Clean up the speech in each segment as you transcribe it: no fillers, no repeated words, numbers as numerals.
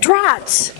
Drats!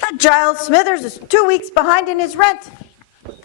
That Giles Smithers is 2 weeks behind in his rent.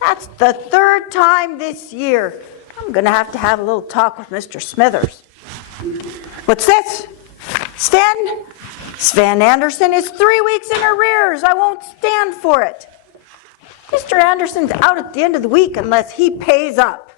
That's the third time this year. I'm gonna have to have a little talk with Mr. Smithers. What's this? Sven Anderson is 3 weeks in arrears. I won't stand for it. Mr. Anderson's out at the end of the week unless he pays up.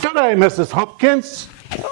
Good day, Mrs. Hopkins.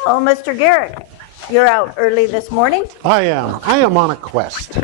Oh, Mr. Garrick, you're out early this morning? I am on a quest.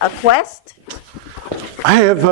A quest? I have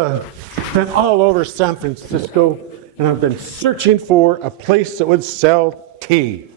been all over San Francisco, and I've been searching for a place that would sell tea.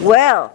Well,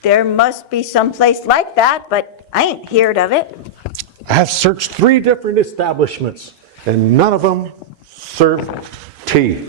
there must be some place like that, but I ain't heard of it. I have searched 3 different establishments, and none of them serve tea.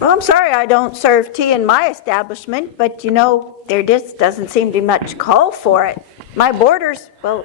Well, I'm sorry I don't serve tea in my establishment, but you know, there just doesn't seem to be much call for it. My boarders, well,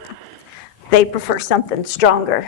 they prefer something stronger.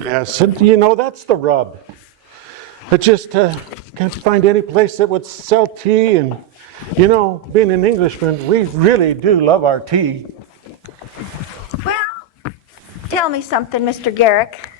Yes, and you know, that's the rub. I just can't find any place that would sell tea, and you know, being an Englishman, we really do love our tea. Well, tell me something, Mr. Garrick.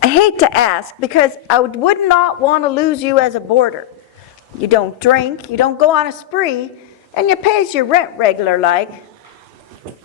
I hate to ask because I would not want to lose you as a boarder. You don't drink, you don't go on a spree, and you pays your rent regular like.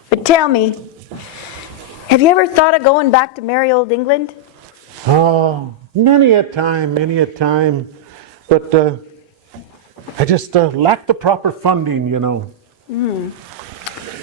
But tell me, have you ever thought of going back to merry old England? Oh, many a time. But I just lack the proper funding, you know.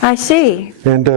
I see. And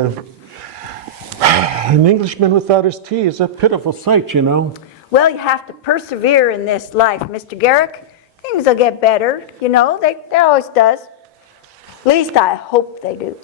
an Englishman without his tea is a pitiful sight, you know. Well, you have to persevere in this life, Mr. Garrick. Things will get better, you know, they always does. At least I hope they do.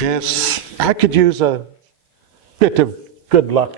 Yes, I could use a bit of good luck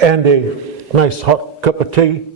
and a nice hot cup of tea.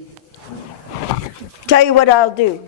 Tell you what I'll do.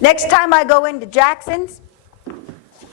Next time I go into Jackson's,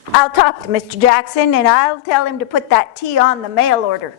I'll talk to Mr. Jackson and I'll tell him to put that tea on the mail order.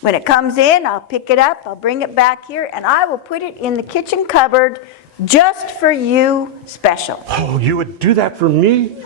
When it comes in, I'll pick it up, I'll bring it back here, and I will put it in the kitchen cupboard just for you special. Oh, you would do that for me?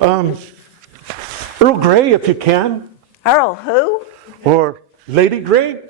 Earl Grey, if you can. Earl who? Or Lady Grey.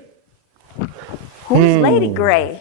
Who's Lady Grey?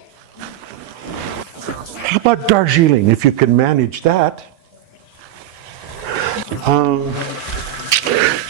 How about Darjeeling, if you can manage that?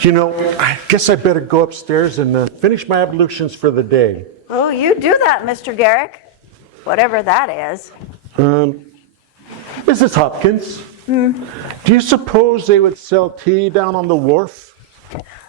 You know, I guess I better go upstairs and finish my ablutions for the day. Oh, you do that, Mr. Garrick. Whatever that is. Mrs. Hopkins, do you suppose they would sell tea down on the wharf?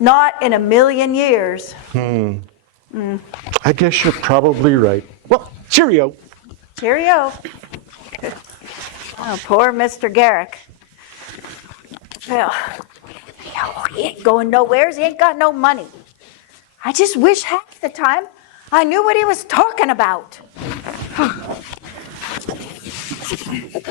Not in a million years. I guess you're probably right. Well, cheerio. Cheerio. Oh, poor Mr. Garrick. Well, he ain't going nowheres. He ain't got no money. I just wish half the time I knew what he was talking about.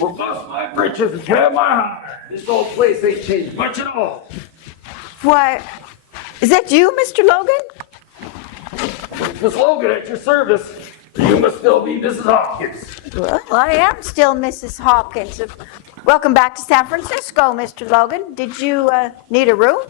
Well, bust my britches and grab my heart. This old place ain't changed much at all. Why, is that you, Mr. Logan? Miss Logan, at your service. You must still be Mrs. Hopkins. Well, I am still Mrs. Hopkins. Welcome back to San Francisco, Mr. Logan. Did you need a room?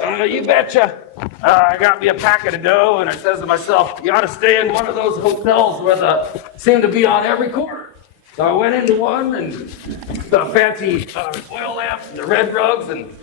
You betcha. I got me a packet of dough, and I says to myself, you ought to stay in one of those hotels where seem to be on every corner. So I went into one, and the fancy oil lamps and the red rugs, and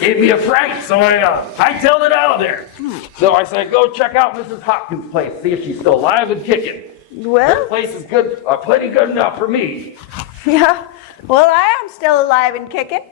gave me a fright, so I hightailed it out of there. So I said, go check out Mrs. Hopkins' place, see if she's still alive and kicking. Well, That place is good, plenty good enough for me. yeah. Well, I am still alive and kicking.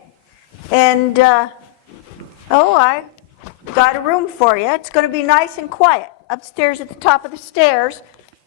And, I got a room for you. It's going to be nice and quiet upstairs at the top of the stairs.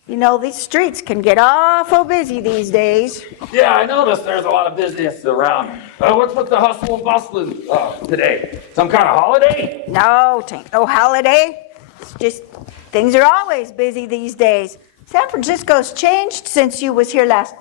You know, these streets can get awful busy these days. Yeah, I noticed there's a lot of business around. What's with the hustle and bustling today? Some kind of holiday? No, 'tain't no holiday. It's just things are always busy these days. San Francisco's changed since you was here last.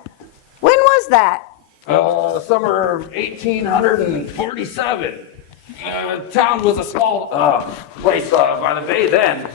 When was that? Summer of 1847. Town was a small place by the bay then.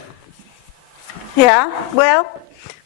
Yeah, well,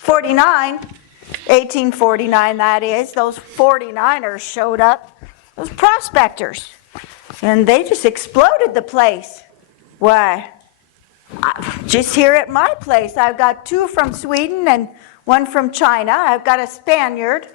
1849 that is, those 49ers showed up, those prospectors, and they just exploded the place. Why, just here at my place, I've got 2 from Sweden and 1 from China. I've got a Spaniard,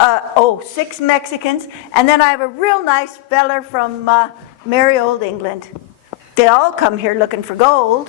6 Mexicans, and then I have a real nice feller from merry old England. They all come here looking for gold.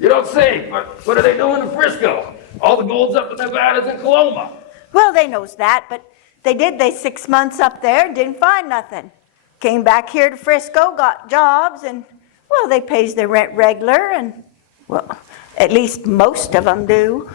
You don't say, but what are they doing in Frisco? All the gold's up in Nevada's in Coloma. Well, they knows that, but they 6 months up there and didn't find nothing. Came back here to Frisco, got jobs, and, well, they pays their rent regular, and, well, at least most of them do.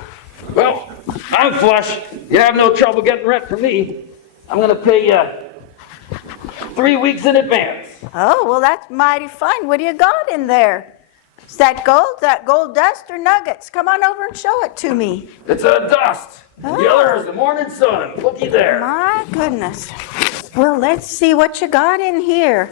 Well, I'm flush. You have no trouble getting rent from me. I'm gonna pay you 3 weeks in advance. Oh, well, that's mighty fine. What do you got in there? Is that gold dust or nuggets? Come on over and show it to me. It's a dust. Oh. Yellow as the morning sun. Looky there. My goodness. Well, let's see what you got in here.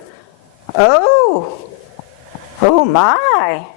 Oh my.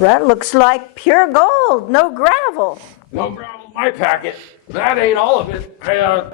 That looks like pure gold, no gravel. No gravel in my packet. That ain't all of it. I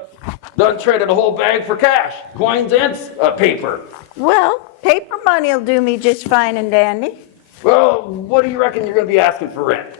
done traded a whole bag for cash, coins and paper. Well, paper money will do me just fine and dandy. Well, what do you reckon you're gonna be asking for rent?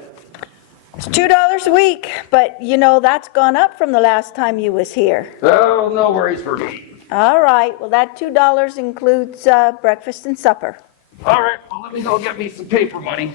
It's $2 a week, but you know that's gone up from the last time you was here. Oh, no worries for me. All right, well that $2 includes breakfast and supper. All right, well, let me go get me some paper money.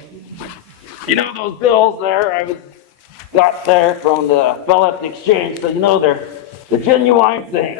You know those bills there got there from the fella at the exchange, so you know they're the genuine thing.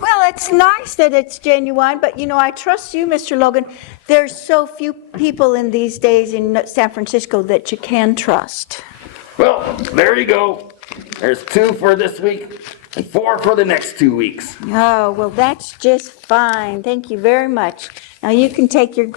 Well, it's nice that it's genuine, but you know, I trust you, Mr. Logan. There's so few people in these days in San Francisco that you can trust. Well, there you go. There's 2 for this week and 4 for the next 2 weeks. Oh, well, that's just fine. Thank you very much. Now you can take your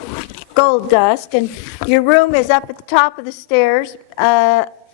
gold dust, and your room is up at the top of the stairs,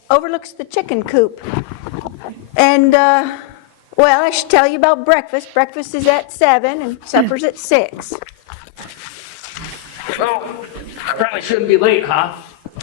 overlooks the chicken coop. And, well, I should tell you about breakfast. Breakfast is at 7 and supper's at 6. Well, I probably shouldn't be late, huh?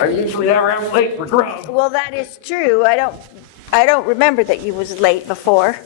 I usually never am late for grub. Well, that is true. I don't remember that you was late before.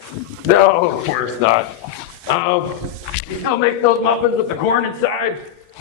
No, of course not. You still make those muffins with the corn inside?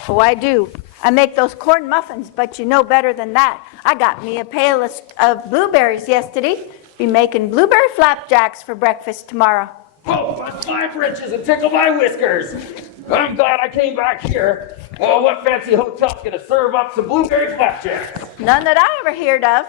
Oh, I do. I make those corn muffins, but you know better than that. I got me a pail of blueberries yesterday. Be making blueberry flapjacks for breakfast tomorrow. Oh, bust my britches and tickle my whiskers. I'm glad I came back here. Well, what fancy hotel's gonna serve up some blueberry flapjacks? None that I ever heard of.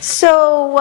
So,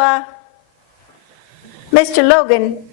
Mr. Logan,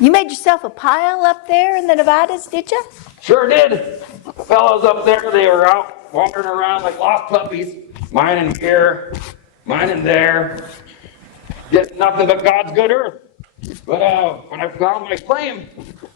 you made yourself a pile up there in the Nevadas, did you? Sure did. The fellows up there, they were out wandering around like lost puppies, mining here, mining there, getting nothing but God's good earth. But when I found my claim,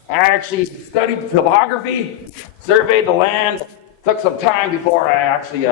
I actually studied topography, surveyed the land, took some time before I actually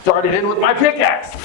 started in with my pickaxe.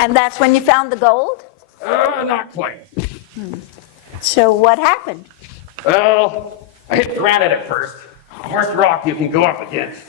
And that's when you found the gold? Not quite. So what happened? Well, I hit granite at first. Worst rock you can go up against.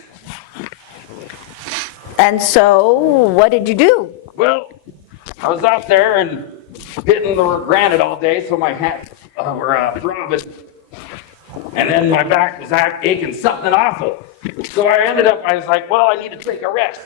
And so, what did you do? Well, I was out there and hitting the granite all day, so my hands were throbbing. And then my back was aching something awful. So I was like, well, I need to take a rest.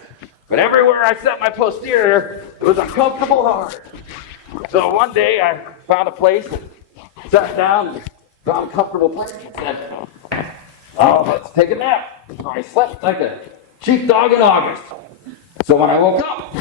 But everywhere I set my posterior, it was uncomfortable hard. So one day I found a place, and sat down, and found a comfortable place, and said, oh, let's take a nap. So I slept like a sheepdog in August. So when I woke up,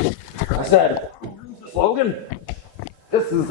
I said, Logan, this is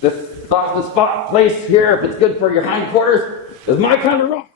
this off the spot place here, if it's good for your hindquarters, is my kind of rock.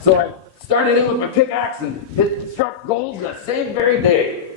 So I started in with my pickaxe and struck gold the same very day.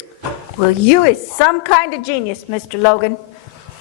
Well, you is some kind of genius, Mr. Logan.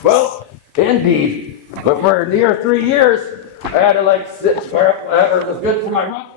Well, indeed. But for near 3 years, I had to sit wherever was good for my rock.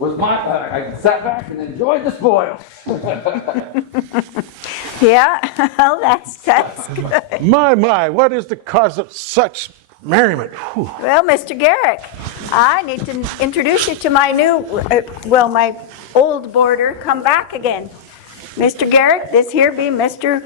I sat back and enjoyed the spoils. Yeah, well, that's good. My, what is the cause of such merriment. Whew. Well, Mr. Garrick, I need to introduce you to my my old boarder come back again. Mr. Garrick, this here be Mr.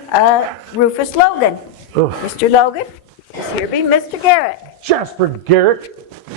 Rufus Logan. Ugh. Mr. Logan, this here be Mr. Garrick. Jasper Garrick,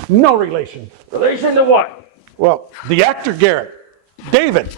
no relation. Relation to what? Well, the actor Garrick, David,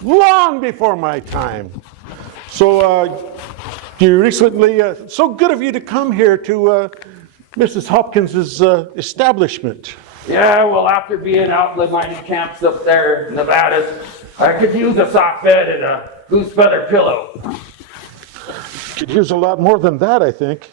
long before my time. So, you recently, so good of you to come here to Mrs. Hopkins's establishment. Yeah, well, after being out in the mining camps up there in Nevada, I could use a soft bed and a goose feather pillow. Could use a lot more than that, I think.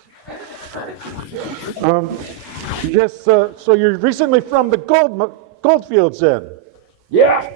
Yes, so you're recently from the goldfields then? Yeah,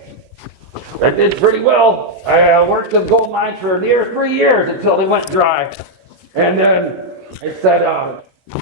I did pretty well. I worked in gold mines for near 3 years until they went dry. And then I said,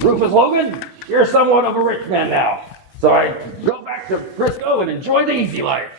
Rufus Logan, you're somewhat of a rich man now. So I go back to Frisco and enjoy the easy life.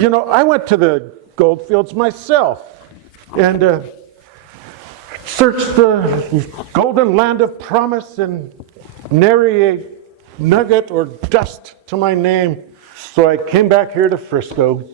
You know, I went to the goldfields myself and searched the golden land of promise and nary a nugget or dust to my name. So I came back here to Frisco.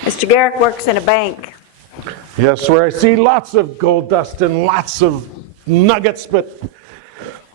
Mr. Garrick works in a bank. Yes, where I see lots of gold dust and lots of nuggets, but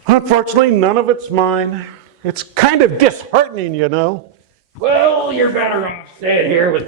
unfortunately none of it's mine. It's kind of disheartening, you know. Well, you're better off staying here with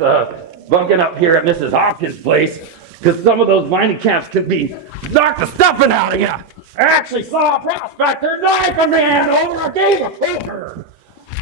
bunking up here at Mrs. Hopkins' place, because some of those mining camps could be knock the stuffing out of you. I actually saw a prospector knife a man over a game of poker.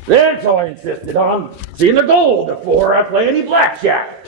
Then so I insisted on seeing the gold before I play any blackjack.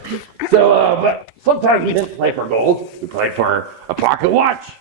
So, but sometimes we didn't play for gold. We played for a pocket watch,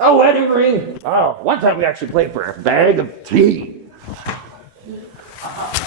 a wedding ring. Oh, one time we actually played for a bag of tea.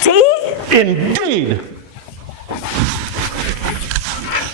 Tea? Indeed.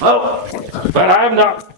Oh, but I'm not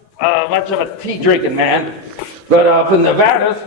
much of a tea drinking man. But up in Nevada's,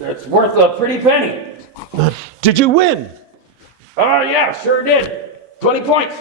it's worth a pretty penny. Did you win? Oh, yeah, sure did. 20 points.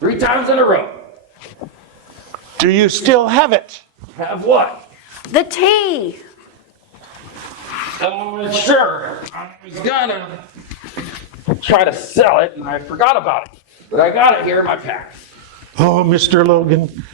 3 times in a row. Do you still have it? Have what? The tea. Sure. I was gonna try to sell it, and I forgot about it. But I got it here in my pack. Oh, Mr. Logan,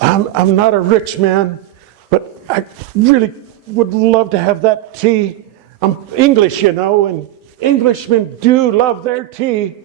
I'm not a rich man, but I really would love to have that tea. I'm English, you know, and Englishmen do love their tea.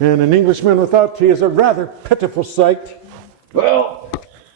And an Englishman without tea is a rather pitiful sight. Well,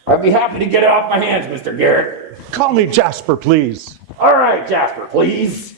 I'd be happy to get it off my hands, Mr. Garrett. Call me Jasper, please. All right, Jasper, please.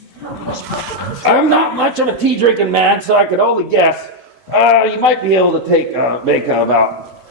I'm not much of a tea drinking man, so I could only guess. You might be able to make about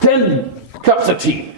10 cups of tea.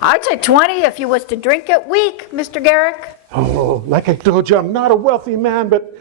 I'd say 20 if you was to drink it weak, Mr. Garrick. Oh, like I told you, I'm not a wealthy man, but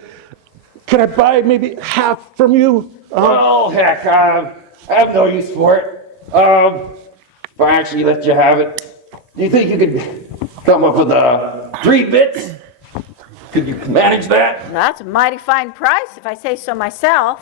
can I buy maybe half from you? Well, heck, I have no use for it. If I actually let you have it, do you think you could come up with 3 bits? Could you manage that? That's a mighty fine price if I say so myself.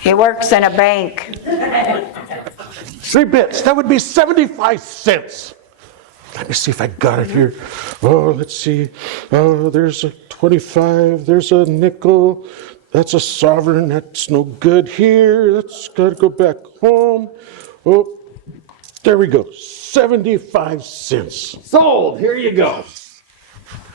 He works in a bank. 3 bits, that would be 75 cents. Let me see if I got it here. Oh, let's see. Oh, there's a 25, there's a nickel. That's a sovereign, that's no good here. That's gotta go back home. Oh, there we go, 75 cents. Sold, here you go.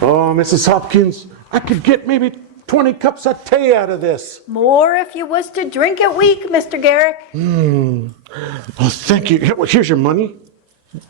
Oh, Mrs. Hopkins, I could get maybe 20 cups of tea out of this. More if you was to drink it weak, Mr. Garrick. Oh, thank you. Well, here's your money,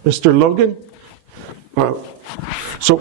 Mr. Logan. So,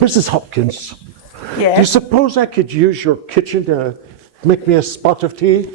Mrs. Hopkins, do you Yes. suppose I could use your kitchen to make me a spot of tea?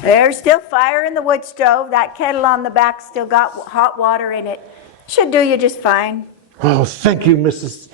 There's still fire in the wood stove. That kettle on the back still got hot water in it. Should do you just fine. Oh, thank you, Mrs.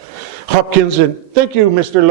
Hopkins, and thank you, Mr.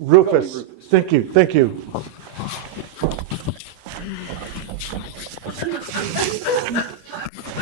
Rufus. Thank you, thank you.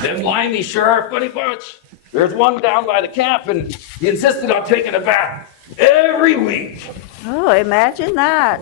Them limey sure are a funny bunch. There's one down by the camp, and he insisted on taking a bath every week. Oh, imagine that.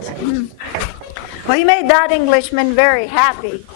Well, you made that Englishman very happy.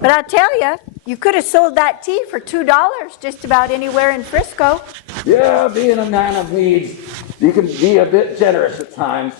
But I tell you, You could have sold that tea for $2 just about anywhere in Frisco. Yeah, being a man of needs, you can be a bit generous at times.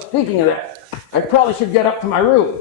Speaking of that, I probably should get up to my room.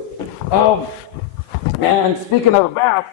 And speaking of a bath,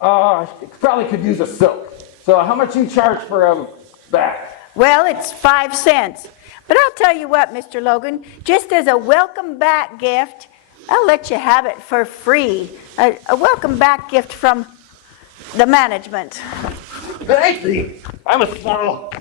I probably could use a soak. So how much you charge for a bath? Well, it's 5 cents. But I'll tell you what, Mr. Logan, just as a welcome back gift, I'll let you have it for free. A welcome back gift from the management. Thank you. I must smell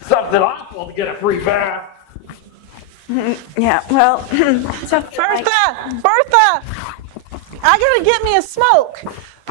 something awful to get a free bath. Yeah, well, something like- Bertha! I gotta get me a smoke.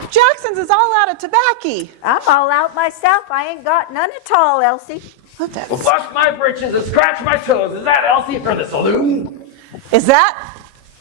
Jackson's is all out of tobacco. I'm all out myself. I ain't got none at all, Elsie. What the? Well, bust my britches and scratch my toes. Is that Elsie for the saloon? Is that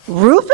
Rufus?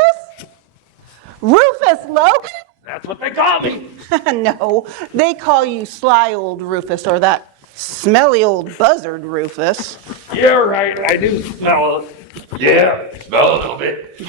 Rufus Logan? That's what they call me. No, they call you Sly Old Rufus or that smelly old buzzard Rufus. You're right. I do smell it. Yeah, smell a little bit.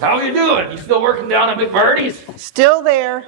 How you doing? You still working down at McMurdy's? Still there.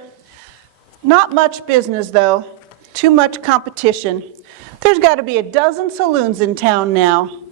Not much business though. Too much competition. There's got to be a dozen saloons in town now.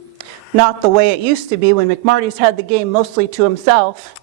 Not the way it used to be when McMarty's had the game mostly to himself.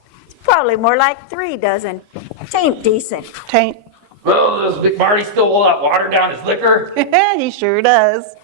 Probably more like 3 dozen. Tain't decent. Tain't. Well, does McMarty still water down his liquor? He sure does.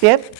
Yep.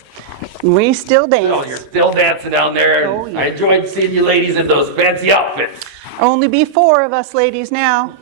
We still dance. Oh, you're still dancing down there. And Oh, yeah. I enjoyed seeing you ladies in those fancy outfits. Only be 4 of us ladies now.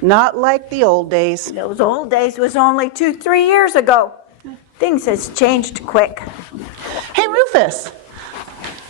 Not like the old days. Those old days was only 2-3 years ago. Things has changed quick. Hey, Rufus,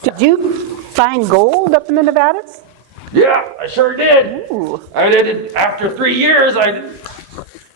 did you find gold up in the Nevadas? Yeah, I sure did. Ooh. I did. After 3 years, I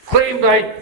claimed I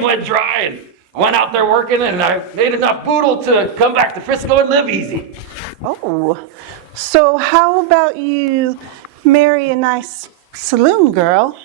went dry and went out there working, and I made enough boodle to come back to Frisco and live easy. Oh, so how about you marry a nice saloon girl?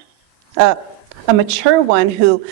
A mature one who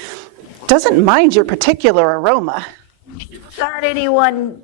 doesn't mind your particular aroma. Got anyone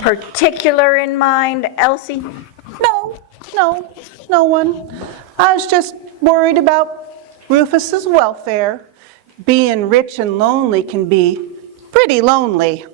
particular in mind, Elsie? No one. I was just worried about Rufus's welfare. Being rich and lonely can be pretty lonely.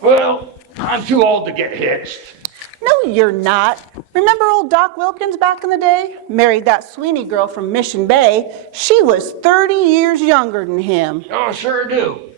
Well, I'm too old to get hitched. No, you're not. Remember old Doc Wilkins back in the day? Married that Sweeney girl from Mission Bay. She was 30 years younger than him. Oh, sure do.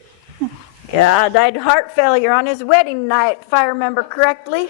Yeah, died of heart failure on his wedding night, if I remember correctly.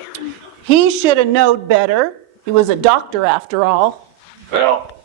He should have knowed better. He was a doctor after all. Well,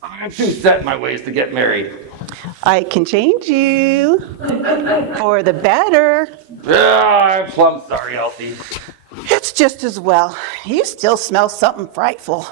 I'm too set in my ways to get married. I can change you for the better. I'm plumb sorry, Elsie. It's just as well. You still smell something frightful.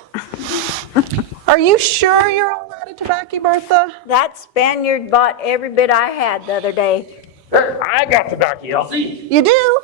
Are you sure you're all out of tobacco, Bertha? That Spaniard bought every bit I had the other day. I got tobacco, Elsie. You do?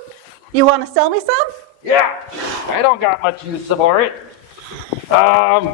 You want to sell me some? Yeah, I don't got much use for it. I'll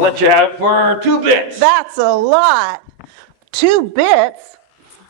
let you have it for 2 bits. That's a lot. 2 bits?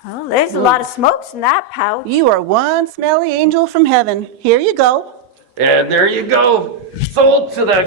Well, there's a lot of smokes in that pouch. You are one smelly angel from heaven. Here you go. And there you go. Sold to the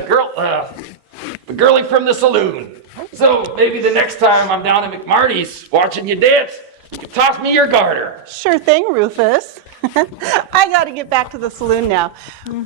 girlie from the saloon. So maybe the next time I'm down at McMarty's watching you dance, you can toss me your garter. Sure thing, Rufus. I got to get back to the saloon now.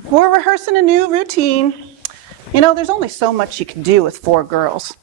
We're rehearsing a new routine. You know, there's only so much you can do with 4 girls.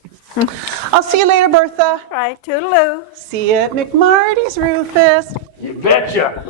I'll see you later, Bertha. Right, toodaloo. See you at McMarty's, Rufus. You betcha.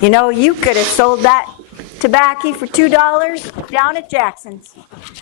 You know, you could have sold that tobacco for $2 down at Jackson's.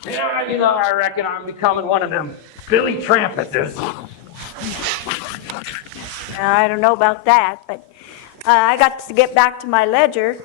Yeah, I reckon I'm becoming one of them Billy Trampuses. I don't know about that, but I got to get back to my ledger.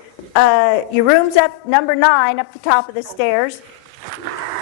Your room's up number 9 up the top of the stairs.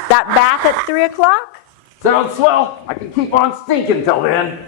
That bath at 3 o'clock? Sounds swell. I can keep on stinking till then.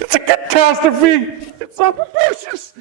It's a catastrophe. It's atrocious.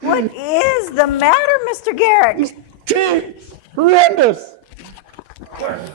What is the matter, Mr. Garrett? Tea, horrendous.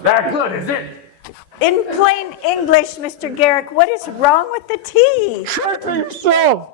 That good, is it? In plain English, Mr. Garrick, what is wrong with the tea? Try it for yourself.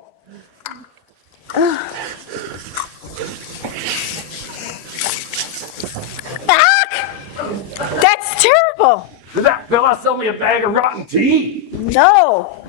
That's terrible. Did that fella sell me a bag of rotten tea? No.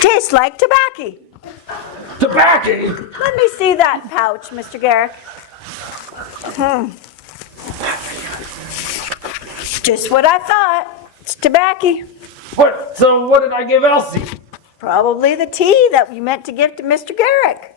Tastes like tobacco. Tobacco? Let me see that pouch, Mr. Garrick. Just what I thought. It's tobacco. What? So what did I give Elsie? Probably the tea that you meant to give to Mr. Garrick.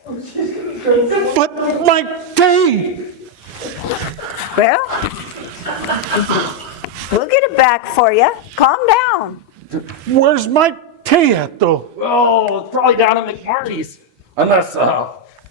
But my tea! Well, we'll get it back for you. Calm down. Where's my tea at, though? Oh, it's probably down at McMarty's. Unless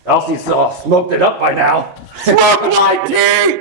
Elsie's smoked it up by now. Smoke my tea!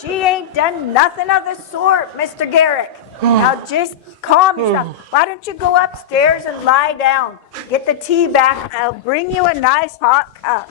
She ain't done nothing of the sort, Mr. Garrick. Now just calm yourself. Why don't you go upstairs and lie down? Get the tea back. I'll bring you a nice hot cup.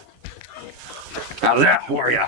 How's that for you?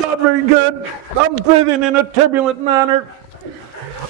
Not very good. I'm breathing in a turbulent manner.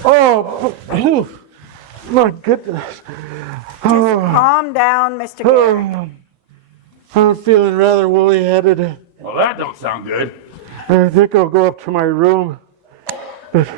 Oh, my goodness. Calm down, Mr. Garrick. I'm feeling rather woolly-headed. Well, that don't sound good. I think I'll go up to my room. But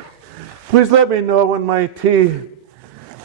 please let me know when my tea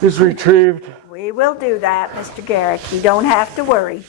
is retrieved. We will do that, Mr. Garrick. You don't have to worry.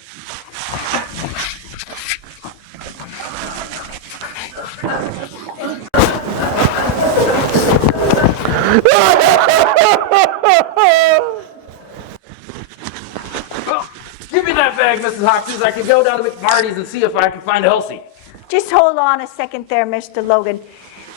Well, give me that bag, Mrs. Hopkins. I can go down to McMarty's and see if I can find Elsie. Just hold on a second there, Mr. Logan.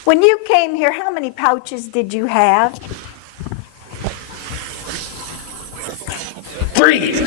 When you came here, how many pouches did you have? 3.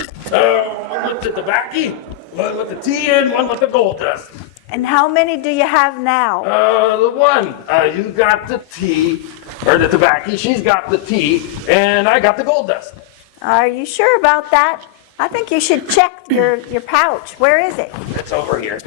One with the tobacco, one with the tea, and one with the gold dust. And how many do you have now? The one. You got the tea, or the tobacco, she's got the tea, and I got the gold dust. Are you sure about that? I think you should check your pouch. Where is it? It's over here.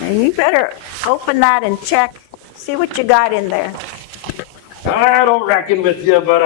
Now you better open that and check. See what you got in there. I don't reckon with you, but,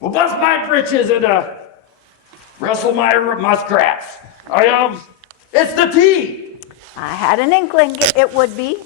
well, bust my britches and, wrestle my muskrats. It's the tea! I had an inkling it would be.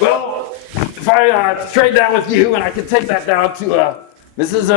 Well, if I, trade that with you, and I can take that down to, Mrs.,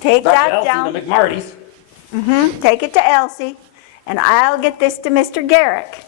Take that Elsie down. to McMarty's. Take it to Elsie, and I'll get this to Mr. Garrick.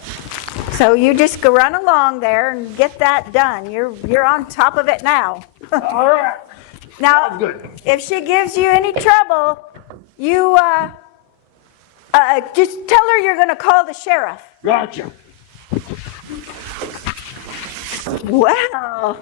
So you just go run along there and get that done. You're on top of it now. All right. Now, Sounds good. if she gives you any trouble, you just tell her you're going to call the sheriff. Gotcha. Wow.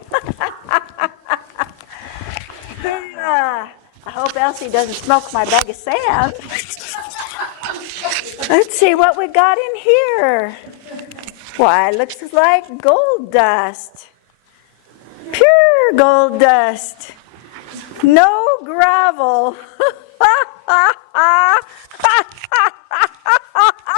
I hope Elsie doesn't smoke my bag of sand. Let's see what we got in here. Why, it looks like gold dust. Pure gold dust. No gravel.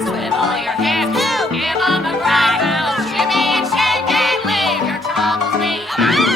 Swivel your hips, get on the ground now. Shimmy and shake and leave your troubles behind.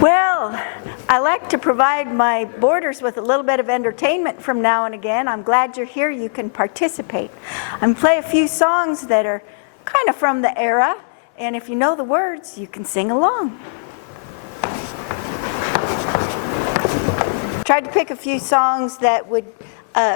Well, I like to provide my boarders with a little bit of entertainment from now and again. I'm glad you're here. You can participate. I'm play a few songs that are kind of from the era, and if you know the words, you can sing along. Tried to pick a few songs that would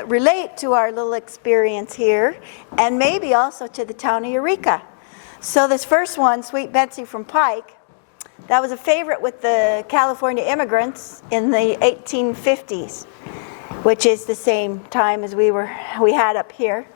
relate to our little experience here, and maybe also to the town of Eureka. So this first one, Sweet Betsy from Pike, that was a favorite with the California immigrants in the 1850s, which is the same time as we had up here.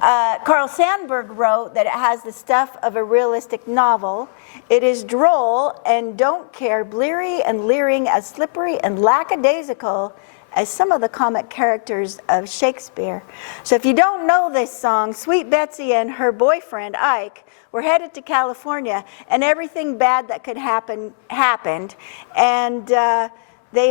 Carl Sandburg wrote that it has the stuff of a realistic novel. It is droll and don't care, bleary and leering, as slippery and lackadaisical as some of the comic characters of Shakespeare. So if you don't know this song, Sweet Betsy and her boyfriend, Ike, were headed to California, and everything bad that could happen happened. And they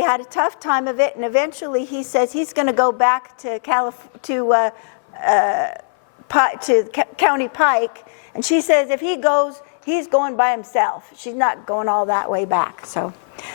had a tough time of it, and eventually he says he's going to go back to County Pike, and she says if he goes, he's going by himself. She's not going all that way back. So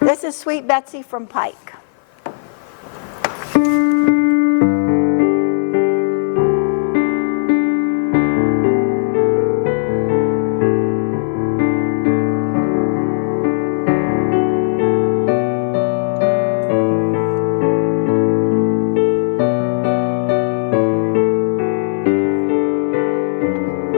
this is Sweet Betsy from Pike.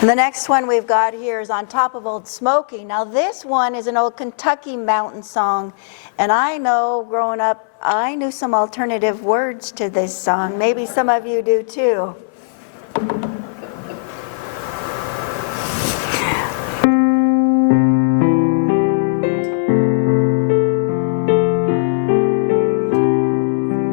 The next one we've got here is On Top of Old Smoky. Now this one is an old Kentucky mountain song, and I know growing up I knew some alternative words to this song. Maybe some of you do too.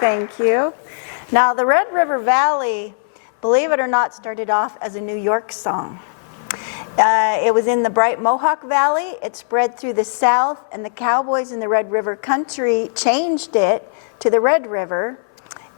Thank you. Now, the Red River Valley, believe it or not, started off as a New York song. It was in the Bright Mohawk Valley. It spread through the South, and the cowboys in the Red River country changed it to the Red River,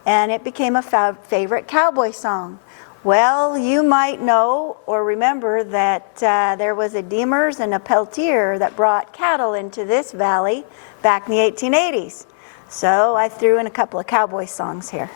and it became a favorite cowboy song. Well, you might know or remember that there was a Deemers and a Peltier that brought cattle into this valley back in the 1880s. So I threw in a couple of cowboy songs here.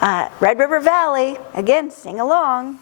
Red River Valley, again, sing along.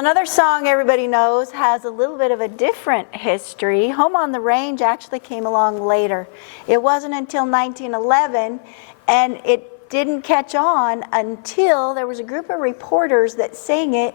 another song everybody knows has a little bit of a different history. Home on the Range actually came along later. It wasn't until 1911, and it didn't catch on until there was a group of reporters that sang it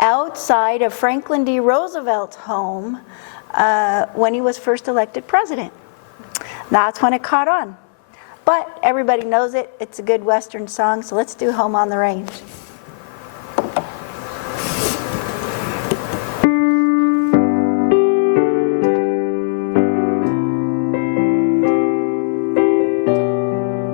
outside of Franklin D. Roosevelt's home when he was first elected president. That's when it caught on. But everybody knows it. It's a good Western song, so let's do Home on the Range.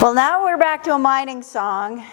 Well, now we're back to a mining song.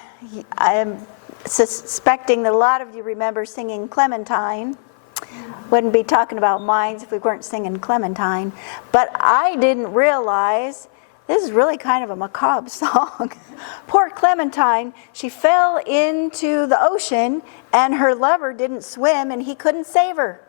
I'm suspecting that a lot of you remember singing Clementine. Wouldn't be talking about mines if we weren't singing Clementine. But I didn't realize this is really kind of a macabre song. Poor Clementine, she fell into the ocean and her lover didn't swim and he couldn't save her.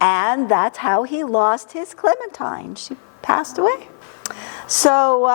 And that's how he lost his Clementine. She passed away. So,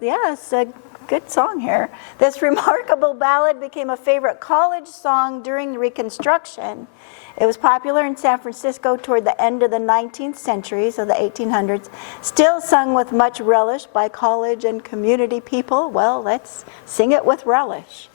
yeah, it's a good song here. This remarkable ballad became a favorite college song during Reconstruction. It was popular in San Francisco toward the end of the 19th century, so the 1800s. Still sung with much relish by college and community people. Well, let's sing it with relish.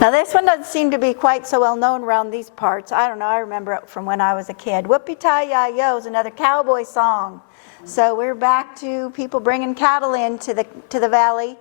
Now this one doesn't seem to be quite so well known around these parts. I don't know, I remember it from when I was a kid. Whoopie-Tie-Yi-Yo is another cowboy song. So we're back to people bringing cattle into the valley.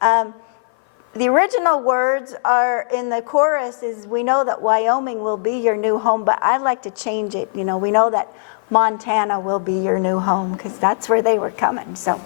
The original words are in the chorus is, we know that Wyoming will be your new home, but I'd like to change it. You know, we know that Montana will be your new home, because that's where they were coming, so.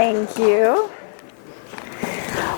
Thank you.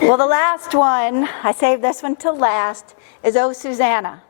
Well, the last one, I saved this one till last, is Oh Susanna.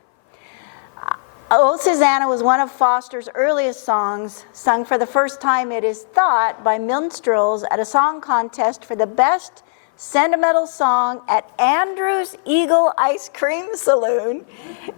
Oh Susanna was one of Foster's earliest songs, sung for the first time, it is thought, by minstrels at a song contest for the best sentimental song at Andrew's Eagle Ice Cream Saloon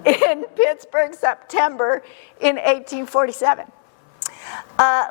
in Pittsburgh, September in 1847.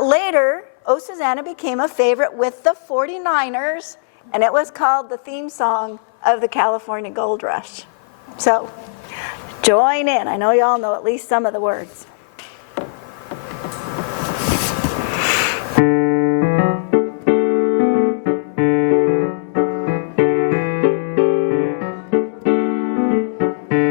Later, Oh Susanna became a favorite with the 49ers, and it was called the theme song of the California Gold Rush. So, join in. I know you all know at least some of the words.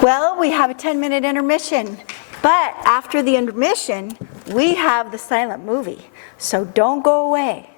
Well, we have a 10-minute intermission, but after the intermission, we have the silent movie, so don't go away.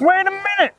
Wait a minute!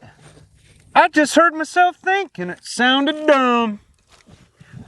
I just heard myself think and it sounded dumb.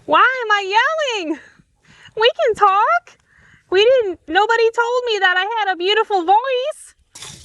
Why am I yelling? We can talk. Nobody told me that I had a beautiful voice.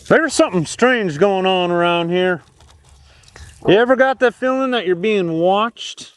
There's something strange going on around here. You ever got that feeling that you're being watched?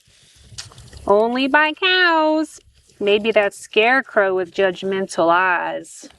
Only by cows. Maybe that scarecrow with judgmental eyes.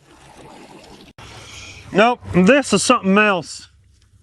Nope, this is something else.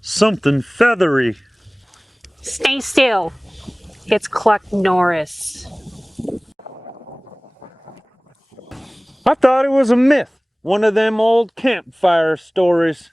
Something feathery. Stay still. It's Cluck Norris. I thought it was a myth. One of them old campfire stories.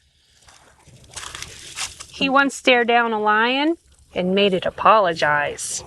He once stared down a lion and made it apologize.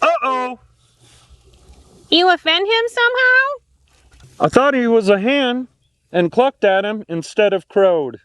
Uh-oh! You offend him somehow? I thought he was a hen and clucked at him instead of crowed.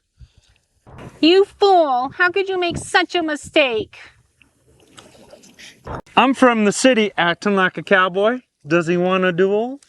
You fool! How could you make such a mistake? I'm from the city acting like a cowboy. Does he want a duel?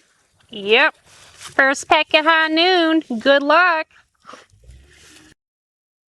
Yep. First peck at high noon. Good luck.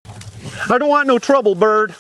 I don't want no trouble, bird.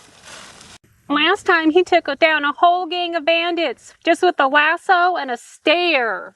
Last time he took down a whole gang of bandits just with a lasso and a stare.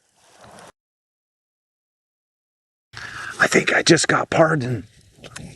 I think I just got pardoned.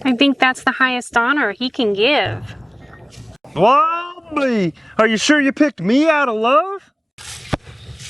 I think that's the highest honor he can give. Wobbly! Are you sure you picked me out of love?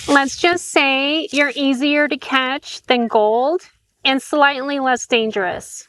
Let's just say you're easier to catch than gold and slightly less dangerous.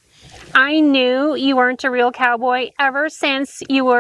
I knew you weren't a real cowboy ever since you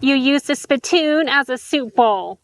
used a spittoon as a soup bowl.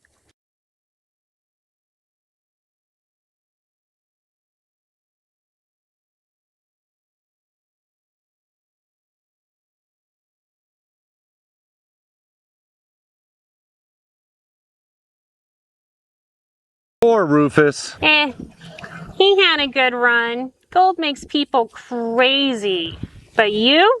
Poor Rufus. He had a good run. Gold makes people crazy. But you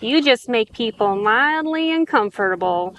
just make people mildly uncomfortable.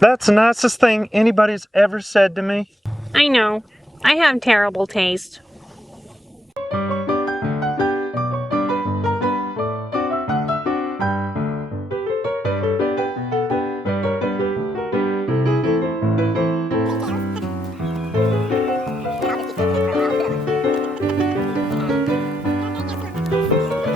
That's the nicest thing anybody's ever said to me. I know. I have terrible taste.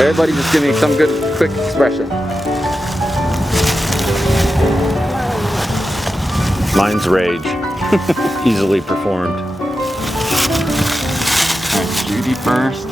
Everybody just give me some good, quick expression. Mine's rage. Easily performed. Judy first.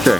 Okay.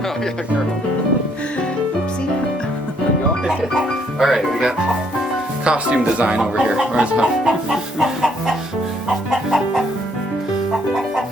Oh yeah, girl. Oopsie. There you go. All right, we got costume design over here. Where's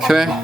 okay.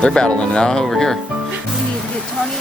They're battling now over here. We need to get Tony in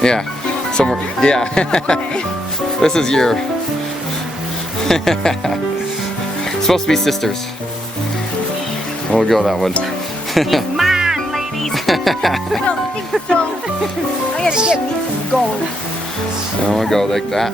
here. Yeah. Somewhere. Yeah. This is your. Supposed to be sisters. We'll go that one. He's mine, ladies. I don't think so. I gotta get me some gold. And we'll go like that.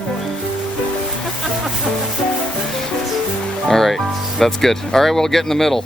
All right, that's good. All right, we'll get in the middle.